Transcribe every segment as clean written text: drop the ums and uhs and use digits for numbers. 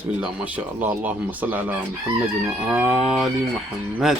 بسم الله ما شاء الله، اللهم صل على محمد وآل محمد.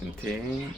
ثنتين.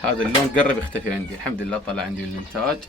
هذا اللون قرب يختفي عندي، الحمد لله طلع عندي الانتاج.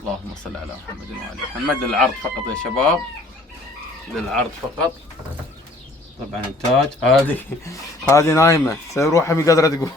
اللهم صل على محمد وآل محمد. للعرض فقط يا شباب، للعرض فقط. طبعا انتاج. هذه نايمة تسوي روحها مي قادرة تقوم.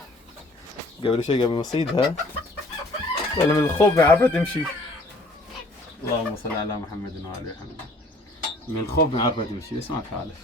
قبل شيء قبل ما اصيدها ولا من الخوف ما عارفة تمشي. اللهم صل على محمد وآل محمد. من الخوف ما عارفة تمشي بس ما تخالف.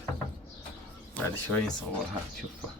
بعد شوي نصورها تشوفها.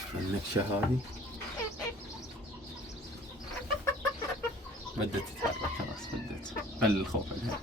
شوف النكشة هذه بدت تتحرك خلاص، بدت قل الخوف عليها.